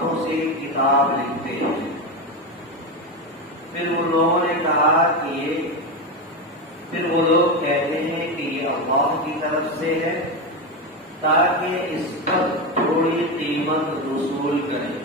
ہاتھوں سے کتاب لکھتے ہیں۔ پھر وہ لوگوں نے کہا کہ پھر وہ لوگ کہتے ہیں کہ یہ اللہ کی طرف سے ہے تاکہ اس پر تھوڑی قیمت وصول کریں۔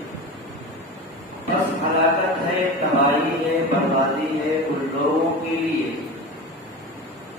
بس ہلاکت ہے، تباہی ہے، بربادی ہے ان لوگوں کے لیے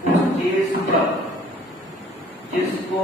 اس چیز پر جس کو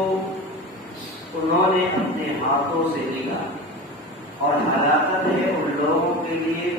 انہوں نے اپنے ہاتھوں سے لکھا، اور ہلاکت ہے ان لوگوں کے لیے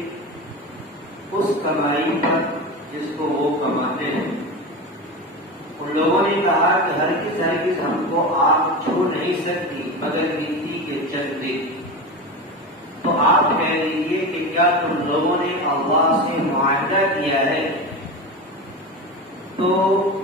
اس کمائی پر جس کو وہ کماتے ہیں۔ ان لوگوں نے کہا کہ ہرگز ہم کو آگ چھو نہیں سکتی مگر مٹی کے چلتے۔ تو آپ کہہ لیجیے کہ کیا تم لوگوں نے اللہ سے معاہدہ کیا ہے؟ تو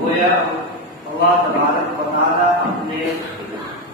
گویا اللہ تبارک و تعالیٰ اپنے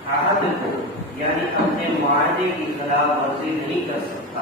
عہد کو یعنی اپنے معاہدے کی خلاف ورزی نہیں کر سکتا،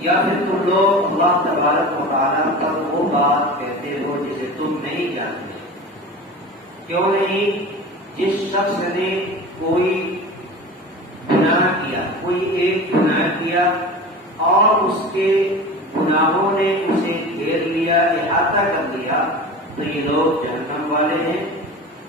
یا پھر تم لوگ اللہ تبارک و تعالیٰ پر وہ بات کہتے ہو جسے تم نہیں جانتے۔ کیوں نہیں؟ جس شخص نے کوئی گناہ کیا، کوئی ایک گناہ کیا اور اس کے گناہوں نے اسے گھیر لیا، احاطہ کر لیا، تو یہ لوگ جہنم والے ہیں،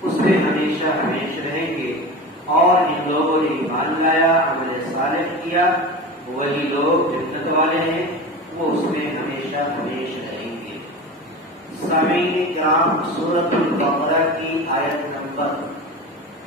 اس میں ہمیشہ ہمیشہ رہیں گے۔ اور ان لوگوں نے ایمان لایا، عمل صالح کیا، وہی لوگ جنت والے ہیں، وہ اس میں ہمیشہ ہمیشہ رہیں گے۔ سامعین کرام، سورۃ البقرہ کی آیت نمبر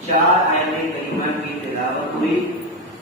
4 آیت کریمہ کی تلاوت ہوئی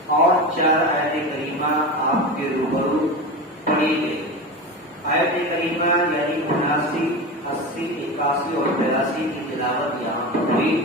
اور 4 آیت کریمہ آپ کے روبرو پڑھی گئی۔ آیت کریمہ یعنی 79، 80، 81 اور 82 کی تلاوت یہاں پر ہوئی،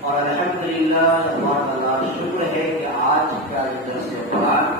اور الحمدللہ اللہ تعالیٰ شکر ہے کہ آج کا درس قرآن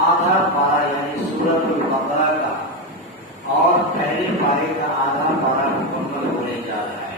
آدھا پارہ یعنی سورۃ البقرہ کا اور پہلے پارے کا آدھا پارہ مکمل ہونے جا رہا ہے۔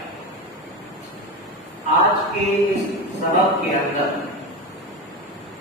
آج کے اس سبق کے اندر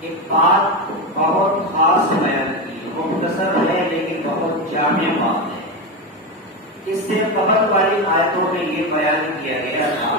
ایک بات بہت خاص بیان کی، مختصر ہے لیکن بہت جامع بات ہے۔ اس سے قبل والی آیتوں میں یہ بیان کیا گیا تھا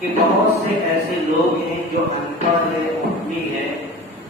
کہ بہت سے ایسے لوگ ہیں جو ان پڑھ ہے، امی ہے،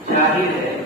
جاہل ہے،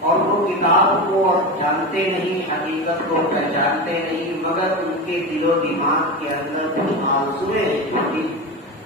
اور وہ کتاب کو جانتے نہیں، حقیقت کو پہچانتے نہیں، مگر ان کے دل و دماغ کے اندر کچھ آرزویں ہیں،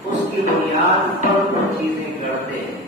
اس کی بنیاد پر کچھ چیزیں گڑھتے ہیں۔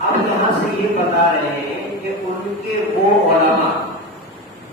اب یہاں سے یہ بتا رہے ہیں کہ ان کے وہ علماء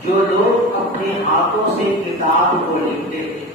جو لوگ اپنے ہاتھوں سے کتاب کو لکھتے تھے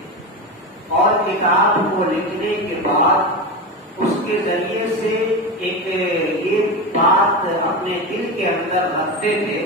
اور کتاب کو لکھنے کے بعد اس کے ذریعے سے ایک یہ بات اپنے دل کے اندر رکھتے تھے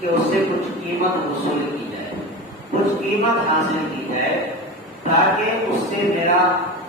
کہ اس سے کچھ قیمت وصول کی جائے، کچھ قیمت حاصل کی جائے، تاکہ اس سے میرا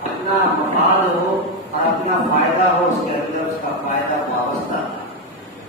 اپنا مفاد ہو اور اپنا فائدہ ہو، اس کے اندر اس کا فائدہ وابستہ تھا۔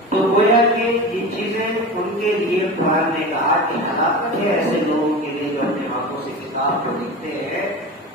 تو گویا کہ یہ چیزیں ان کے لیے قرآن نے کہا کہ ہلاکت ہے ایسے لوگوں کے لیے جو اپنے ہاتھوں سے کتاب کو لکھتے ہیں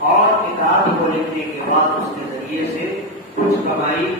اور کتاب کو لکھنے کے بعد اس کے ذریعے سے کچھ کمائی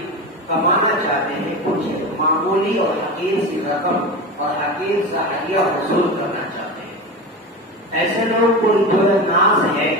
کمانا چاہتے ہیں، کچھ معمولی اور حقیر سی رقم اور حقیر سا ہدیہ حصول کرنا چاہتے ہیں۔ ایسے لوگ کوئی جو ناز ہے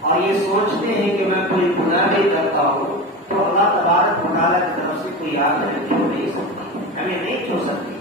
اور یہ سوچتے ہیں کہ میں کوئی گناہ نہیں کرتا ہوں تو اللہ تبارک و تعالیٰ کی طرف سے کوئی آگ ہمیں نہیں سکتی، ہمیں نہیں چھو سکتی،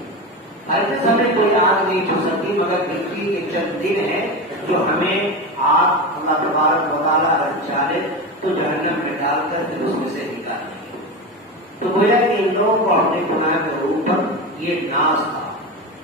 ہرگز ہمیں کوئی آگ نہیں چھو سکتی، مگر مٹی کے چند دن ہیں جو ہمیں آگ اللہ تبارک و تعالیٰ اگر چاہے تو جہنم میں ڈال کر پھر اس میں سے نکال دیں گے۔ تو گویا کہ ان لوگوں کو اپنے گناہ کے اوپر یہ ناز تھا۔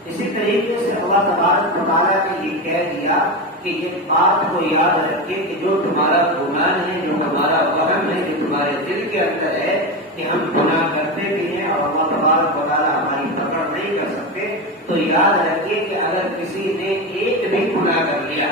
اسی طریقے سے اللہ تبارک و تعالیٰ نے یہ کہہ دیا کہ یہ بات کو یاد رکھے کہ جو تمہارا گمان ہے، جو ہمارا وہم ہے، جو تمہارے دل کے اندر ہے کہ ہم گناہ کرتے بھی ہیں اور اللہ تبارک و تعالیٰ ہماری پکڑ نہیں کر سکتے، تو یاد رکھیے کہ اگر کسی نے ایک بھی گناہ کر لیا،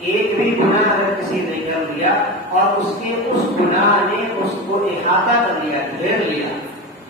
ایک بھی گناہ اگر کسی نے کر لیا اور اس کے اس گناہ نے اس کو احاطہ کر لیا، گھیر لیا،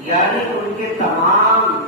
یعنی ان کے تمام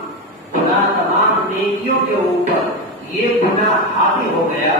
گناہ، تمام نیکیوں کے اوپر یہ گناہ حاوی ہو گیا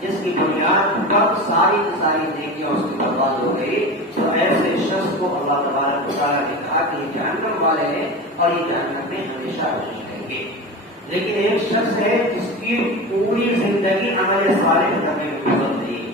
جس کی بنیاد پر ساری کی ساری نیکیاں اس کی برباد ہو گئی، تو ایسے شخص کو اللہ تبارک و تعالیٰ نے کہا کہ یہ جہنم والے ہیں اور یہ جہنم میں ہمیشہ رہیں گے۔ لیکن ایک شخص ہے جس کی پوری زندگی عمل صالح کرنے میں گزر گئی،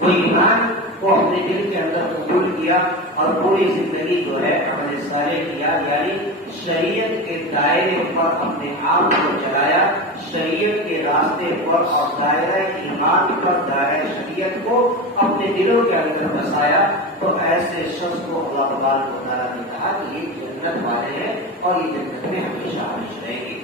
وہ ایمان کو اپنے دل کے اندر قبول کیا اور پوری زندگی جو ہے عمل صالح کیا، یعنی شریعت کے دائرے پر اپنے آپ کو چلایا، شریعت کے راستے پر اور دائرہ ایمان پر دائرہ شریعت کو اپنے دلوں کے اندر بسایا، تو ایسے شخص کو اللہ تبارک و تعالیٰ نے کہا کہ یہ جنت والے ہیں اور یہ جنت میں ہمیشہ ہمیشہ رہیں گے۔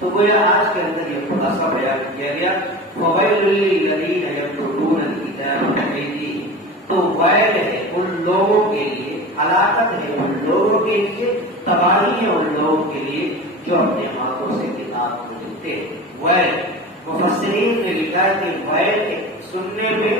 تو گویا آج کے اندر یہ خلاصہ بیان کیا گیا، فویل للذین یتلون الکتاب بأیدیہم، تو ویل ہے ان لوگوں کے لیے، ہلاکت ہے ان لوگوں کے لیے، تباہی ہے ان لوگوں کے لیے جو اپنے ہاتھوں سے کتاب کو لکھتے ہیں۔ ویل، مفسرین نے لکھا کہ ویل سننے میں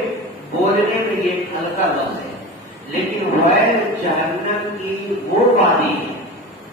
بولنے میں یہ ہلکا لفظ ہے، لیکن ویل جہنم کی وہ وادی ہے،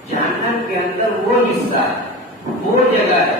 جہنم کے اندر وہ حصہ ہے، وہ جگہ ہے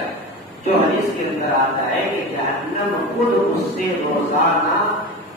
جو حدیث کے اندر آتا ہے کہ جہنم خود اس سے روزانہ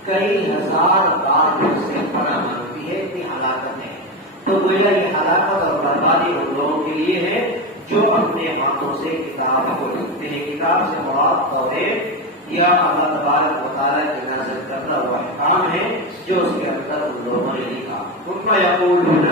کئی ہزار بار اس سے پناہ مانگتی ہے، اتنی ہلاکت ہے۔ تو گویا یہ ہلاکت اور بربادی ان لوگوں کے لیے ہے جو اپنے ہاتھوں سے کتاب کو لکھتے ہیں۔ کتاب سے مراد توحید یا اللہ تبارک و تعالیٰ کے نازل کردہ وہ احکام ہے جو اس کے اندر ان لوگوں نے لکھا۔ ثم یقولون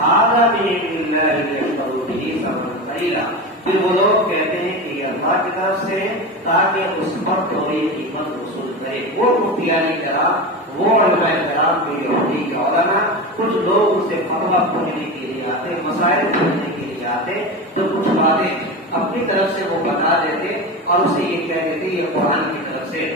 ھذا من عند اللہ لیشتروا بہ ثمنا قلیلا، پھر وہ لوگ کہتے ہیں کہ یہ اللہ کی طرف سے ہے تاکہ اس پر تھوڑی قیمت وصول کرے۔ وہ مفتیان کرام، وہ علماء کرام کے یہودی کے علماء، کچھ لوگ ان سے فتویٰ پوچھنے کے لیے آتے، مسائل پوچھنے کے لیے آتے، تو کچھ باتیں اپنی طرف سے وہ بتا دیتے اور اسے یہ کہہ دیتے یہ قرآن کی طرف سے،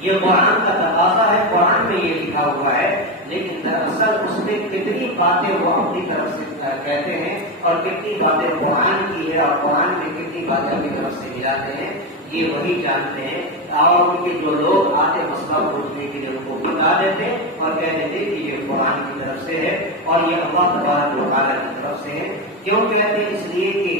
یہ قرآن کا تقاضا ہے، قرآن میں یہ لکھا ہوا ہے، لیکن دراصل اس میں کتنی باتیں وہ اپنی طرف سے کہتے ہیں اور کتنی باتیں قرآن کی ہے اور قرآن میں کتنی باتیں اپنی طرف سے ملاتے ہیں، یہ وہی جانتے ہیں۔ اور ان کے جو لوگ آتے مسئلہ پوچھنے کے لیے ان کو بتا دیتے اور کہہ دیتے کہ یہ قرآن کی طرف سے ہے اور یہ اللہ تبارک و تعالیٰ کی طرف سے ہے۔ کیوں کہتے ہیں؟ اس لیے کہ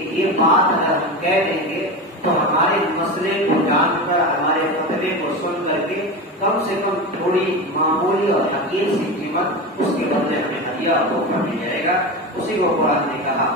یہ بات اگر ہم کہہ دیں گے تو ہمارے مسئلے کو جان کر، ہمارے فتوے کو سن کر کے کم سے کم تھوڑی معمولی اور حقیر سی قیمت اس کے بدلے ہمیں ہدیہ اور تحفہ مل جائے گا۔ اسی کو قرآن نے کہا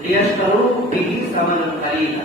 لیشتروا بہ ثمنا قلیلا،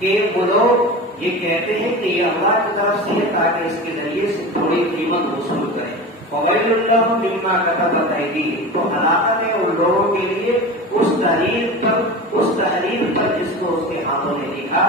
کہ وہ لوگ یہ کہتے ہیں کہ یہ اللہ کی طرف سے ہے تاکہ اس کے ذریعے سے تھوڑی قیمت وصول کریں۔ فویل لہم مما کتبت ایدیہم، تو ہلاکت ہے ان لوگوں کے لیے اس تحریر پر جس کو اس کے ہاتھوں نے لکھا،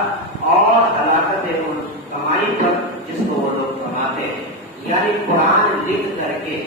اور ہلاکت ہے ان کمائی پر جس کو وہ لوگ کماتے ہیں۔ یعنی قرآن لکھ کر کے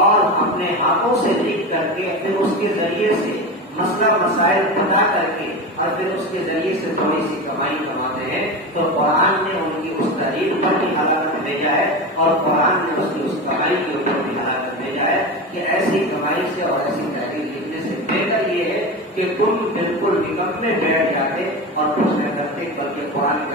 اور اپنے ہاتھوں سے لکھ کر کے پھر اس کے ذریعے سے مسئلہ مسائل بتا کر کے اور پھر اس کے ذریعے سے تھوڑی سی کمائی کماتے ہیں، تو قرآن نے ان کی اس تحریر پر بھی ہلاکت بھیجا ہے اور قرآن نے اس کی اس کمائی کے اوپر بھی ہلاکت بھیجا ہے کہ ایسی کمائی سے اور ایسی تحریر لکھنے سے بہتر یہ ہے کہ تم بالکل نکمنے بیٹھ جاتے اور کچھ نہ کرتے، بلکہ قرآن کے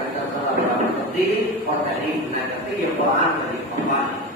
اندر تبدیلی اور تحریر نہ کرتے۔ یہ قرآن کا ایک فرمان ہے۔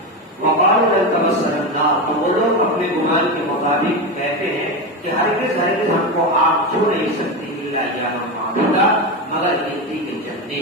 وقالوا لن تمسنا النار، تو وہ لوگ اپنے گمان کے مطابق کہتے ہیں کہ ہرگز ہم کو آگ چھو نہیں سکتی الا ایاما معدودا، مگر گنتی کے چندے۔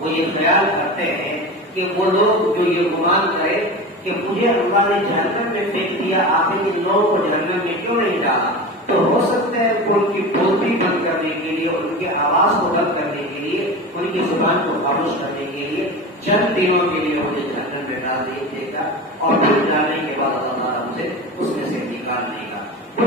وہ یہ خیال کرتے ہیں کہ وہ لوگ جو یہ گمان کرے کہ مجھے اللہ نے جہنم میں پھینک دیا، آخر ان لوگوں کو جہنم میں کیوں نہیں ڈالا، تو ہو سکتا ہے ان کی بولتی بند کرنے کے لیے، ان کے آواز کو بند کرنے کے لیے، ان کی زبان کو خاموش کرنے کے لیے چند دنوں کے لیے مجھے جہنم میں ڈال دے گا اور پھر ڈالنے کے بعد اللہ تعالیٰ مجھے اس میں سے نکال دے گا۔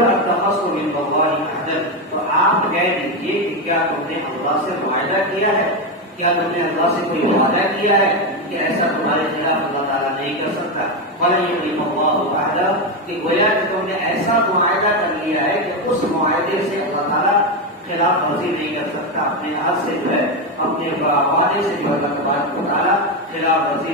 اتخذتم من اللہ عہدا، تو آپ کہہ دیجیے کہ کیا تم نے اللہ سے معاہدہ کیا ہے، کیا تم نے اللہ سے کوئی وعدہ کیا ہے کہ ایسا تمہارے خلاف اللہ تعالیٰ نہیں کر سکتا۔ فلن یخلف اللہ عہدا، کہ گویا کہ تم نے ایسا معاہدہ کر لیا ہے کہ اس معاہدے سے اللہ تعالیٰ خلاف ورزی نہیں کر سکتا، اپنے ہاتھ سے جو ہے اپنے وعدے سے جو اللہ تبارک و تعالیٰ خلاف ورزی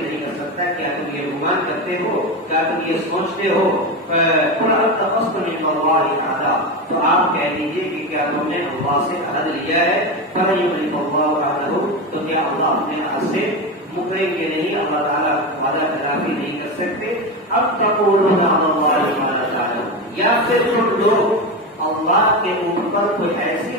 نہیں کر سکتا۔ کیا تم یہ گمان کرتے ہو، کیا تم یہ سوچتے ہو؟ قل اتخذتم من اللہ عہدا، تو آپ کہہ دیجیے کہ کیا تم نے اللہ سے عہد لیا ہے۔ فلن یخلف اللہ عہدہ، تو کیا اللہ اپنے عہد سے مکریں گے نہیں، اللہ تعالیٰ وعدہ خلافی نہیں کر سکتے۔ اب تقولون علی اللہ ما لا تعلمون، یا پھر تم لوگ اللہ کے اوپر کوئی ایسی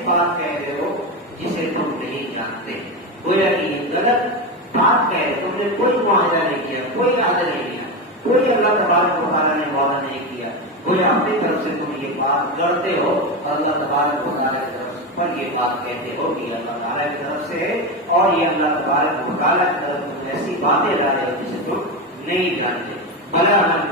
بات کہہ رہے ہو جسے تم نہیں جانتے، گویا کہ یہ غلط بات کہہ رہے، تم نے کوئی معاہدہ نہیں کیا، کوئی عہد نہیں کیا، کوئی اللہ تبارک و تعالیٰ نے وعدہ نہیں کیا، گویا اپنی طرف سے تم یہ بات کرتے ہو، اللہ تبارک و تعالیٰ کی طرف پر یہ بات کہتے ہو کہ یہ اللہ تعالیٰ کی طرف سے ہے اور یہ اللہ تبارک و تعالیٰ کی طرف تم ایسی باتیں لا رہے ہو جسے تم نہیں جانتے۔ بلا من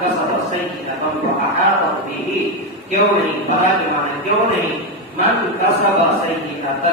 کسب سیئۃ فاحاطت بہ، کیوں نہیں؟ بھلا کے معنی کیوں نہیں؟ من کسب سیئۃ،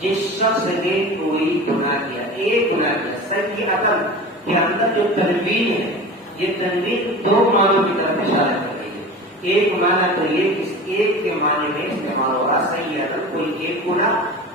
جس شخص نے کوئی گناہ کیا، ایک گناہ کیا۔ سیئۃ کے اندر جو تنوین ہے، یہ تنوین دو معنوں کی طرف اشارہ کر رہی ہے۔ ایک معنی تو یہ اس ایک کے معنی میں استعمال ہو رہا سیئۃ، کوئی ایک گناہ،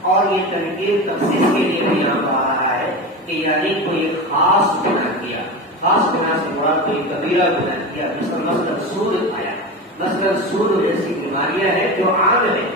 اور یہ تنوین تخصیص کے لیے بھی یہاں پر آ رہا ہے کہ یعنی کوئی خاص گناہ کیا۔ خاص گناہ سے مراد کوئی کبیرہ گناہ کیا، مثلاً سود کھایا۔ مثلاً سود جیسی بیماریاں ہیں جو عام ہے،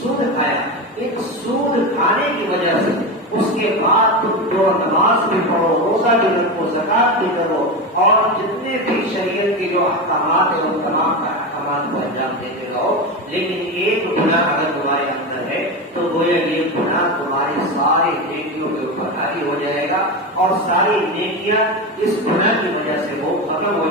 سود کھایا، ایک سود کھانے کی وجہ سے اس کے بعد تم جو نماز بھی پڑھو، روزہ بھی رکھو، زکات بھی کرو، اور جتنے بھی شریعت کے جو احکامات ہیں ان تمام احکامات کو انجام دیتے رہو، لیکن ایک گناہ اگر تمہارے اندر ہے تو گویا یہ گناہ تمہاری ساری نیکیوں کے اوپر حاوی ہو جائے گا، اور ساری نیکیاں اس گناہ کی وجہ سے وہ ختم ہو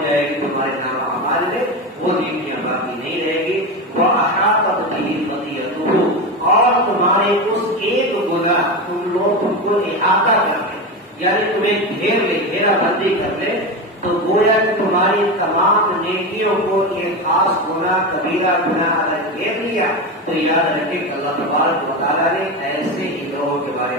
جائے گی تمہارے نام اعمال میں، وہ نیکیاں باقی نہیں رہے گی۔ وہ احاطت به خطیئته، اور تمہارے اس ایک گناہ تم کو احاطہ کر لے، یعنی تمہیں گھیر لے، گھیرا بندی کر لے، تو گویا کہ تمہاری تمام نیکیوں کو ایک خاص گناہ، کبیرہ گناہ اگر گھیر لیا تو یاد رکھے کہ اللہ تبارک و تعالیٰ نے ایسے ہی لوگوں کے بارے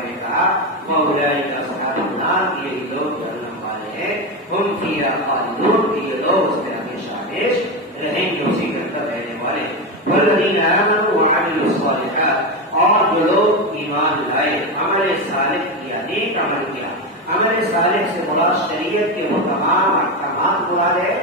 میں کہا وَأُولَٰئِکَ أَصْحَابُ النَّارِ، یہ لوگ جہنم والے ہیں، ہم فیہا خالدون، یہ لوگ اس میں ہمیشہ ہمیشہ رہیں گے، اسی کے اندر رہنے والے۔ وَالَّذِينَ آمَنُوا وَعَمِلُوا الصَّالِحَاتِ، اور جو لوگ ایمان لائے، عمل صالح کیا، نیک عمل کیا۔ عمل صالح سے مراد شریعت کے وہ تمام احکامات مراد ہے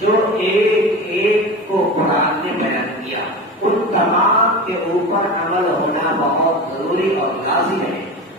جو ایک ایک کو قرآن نے بیان کیا، ان تمام کے اوپر عمل ہونا بہت ضروری اور لازم ہے۔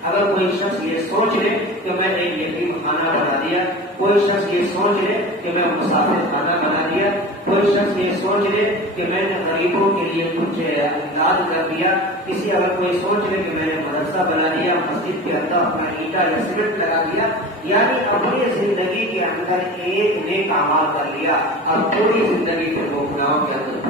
اگر کوئی شخص یہ سوچ لے کہ میں نے یتیم خانہ بنا دیا، کوئی شخص یہ سوچ لے کہ میں مسافر خانہ بنا دیا، کوئی شخص یہ سوچ لے کہ میں نے غریبوں کے لیے کچھ امداد کر دیا، کسی اگر کوئی سوچ لے کہ میں نے مدرسہ بنا دیا، مسجد کے اندر اپنا اینٹا یا سیمنٹ لگا دیا، یعنی اپنی زندگی کے اندر ایک نیک اعمال کر لیا اور پوری زندگی پھر وہ گناہوں کے اندر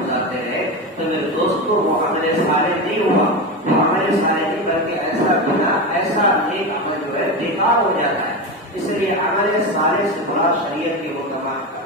گزارتے رہے، تو میرے دوستوں وہ عمل صالح نہیں ہوا، وہ عمل صالح نہیں بلکہ ایسا گناہ، ایسا نیک عمل جو ہے بیکار ہو جاتا ہے۔ اس لیے عمل صالح سے مراد شریعت کے وہ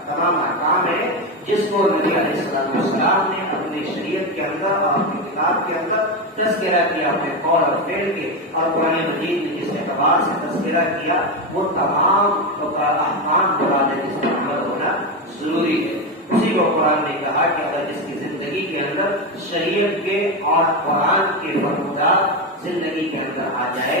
تمام احکام ہیں جس کو نبی علیہ السلام نے اپنی شریعت کے اندر اور اپنی کتاب کے اندر تذکرہ کیا، اپنے قول اور فعل کے، اور قرآن مجید نے جس اعتبار سے تذکرہ کیا وہ تمام احکام مراد ہے جس پر عمل ہونا ضروری ہے۔ اسی کو قرآن نے کہا کہ اگر جس کی زندگی کے اندر شریعت کے اور قرآن کے فرمودات زندگی کے اندر آ جائے،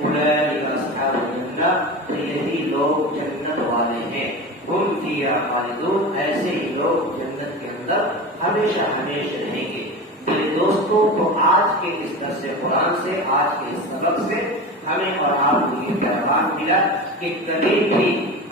اولئک اصحاب الجنہ، تو یہی لوگ جنت والے ہیں، ہم فیہا خالدون، ایسے ہی لوگ جنت کے اندر ہمیشہ ہمیشہ رہیں گے۔ میرے دوستوں، تو آج کے اس درس قرآن سے، آج کے اس سبق سے ہمیں اور آپ کو یہ پیغام ملا کہ کبھی بھی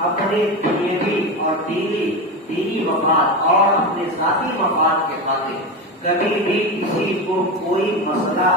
اپنے دنیاوی اور دینی مفاد اور اپنے ذاتی مفاد کے خاطر کبھی بھی کسی کو کوئی مسئلہ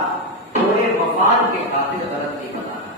پورے مفاد کے خاطر غلط نہیں بنانا۔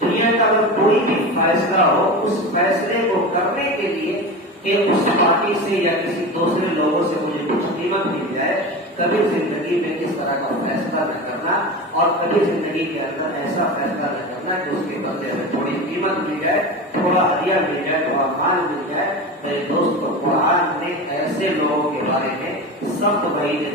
دنیا کا اگر کوئی بھی فیصلہ ہو، اس فیصلے کو کرنے کے لیے کہ اس پارٹی سے یا کسی دوسرے لوگوں سے مجھے کچھ قیمت مل جائے، کبھی زندگی میں اس طرح کا فیصلہ نہ کرنا، اور کبھی زندگی کے اندر ایسا فیصلہ نہ کرنا کہ اس کے بدلے میں تھوڑی قیمت مل جائے، تھوڑا ہدیہ مل جائے، تھوڑا مال مل جائے۔ میرے دوست، قرآن نے ایسے لوگوں کے بارے میں سخت وعید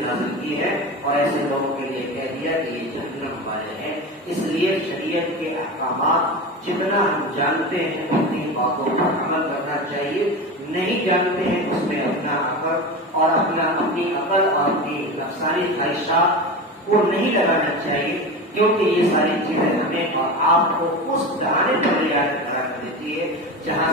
نازل کی ہے اور ایسے لوگوں کے لیے کہہ دیا کہ یہ جہنم والے ہیں۔ اس لیے شریعت کے احکامات جتنا ہم جانتے ہیں اتنی باتوں پر عمل کرنا چاہیے، نہیں جانتے ہیں اس میں اپنا عقل اور اپنی عقل اور اپنی نفسانی خواہشات کو نہیں لگانا چاہیے، کیونکہ یہ ساری چیزیں ہمیں اور آپ کو اس ڈھانے پر لے کر کھڑا کر دیتی ہے جہاں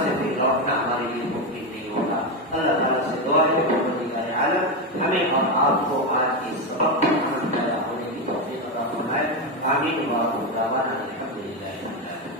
سے پھر لوٹنا ہمارے لیے ممکن نہیں ہوگا۔ اللہ تعالیٰ سے دعا ہے کہ پروردگار عالم ہمیں اور آپ کو آج کے سبق پر عمل پیدا ہونے کی توفیق عطا فرمائے۔ آمین وآخر دعوانا الحمد للہ رب العالمین۔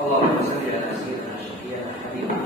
اللهم صل على سيدنا شفيعنا حبيبنا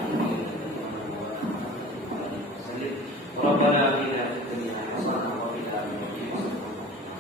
ربنا آتنا في الدنيا حسنة وفي الآخرة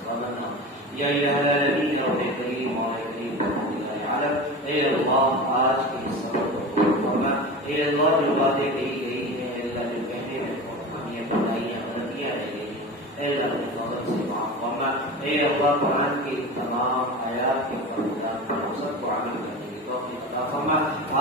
حسنة یا الہ العالمین، رب کریم اور کریم اللہ عالم، اے اللہ آج کی سبق کو فرما، اے اللہ جو باتیں کہی گئی ہیں، اے اللہ جو کہنے میں خامیاں بتائیاں غلطیاں رہ گئی ہیں، اے اللہ اپنے فضل سے معاف فرما، اے اللہ قرآن کی تمام آیات کے فرمودات پر ہم سب کو عمل کرنے کی توفیق عطا فرما۔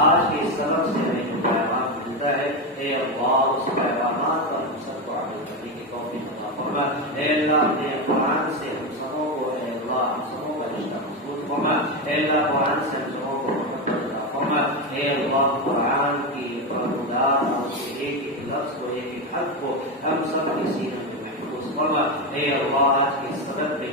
آج کے سبق سے ہمیں جو پیغام ملتا ہے، اے اللہ اس پیغامات پر ہم سب کو عمل کرنے کی توفیق عطا فرما۔ فرما، اے اللہ اپنے قرآن سے ہم سبوں کو، اے اللہ ہم سبوں کا رشتہ مضبوط فرما، اے اللہ قرآن سے ہم سبوں کو محبت عطا فرما، اے اللہ قرآن کی فرمودات کے ایک ایک لفظ کو، ایک ایک حرف کو ہم سب کے سینوں میں محفوظ فرما، اے اللہ آج کے صدق میں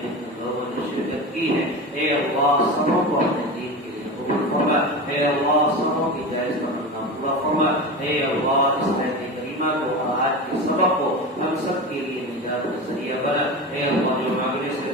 جن لوگوں نے شرکت کی ہے، اے اللہ سبوں کو اپنے دین کے لیے قبول فرما، اے اللہ سبوں کی جائز تمنا پورا فرما، اے اللہ اس رہتے کریمہ کو، آج کے سبق کو ہم سب کے لیے نجات کا ذریعہ بنا، اے اللہ جو مانگنے سے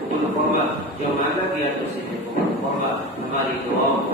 قبول فرما، جو مانگا گیا تو اسے قبول فرما، ہماری دعاؤں کو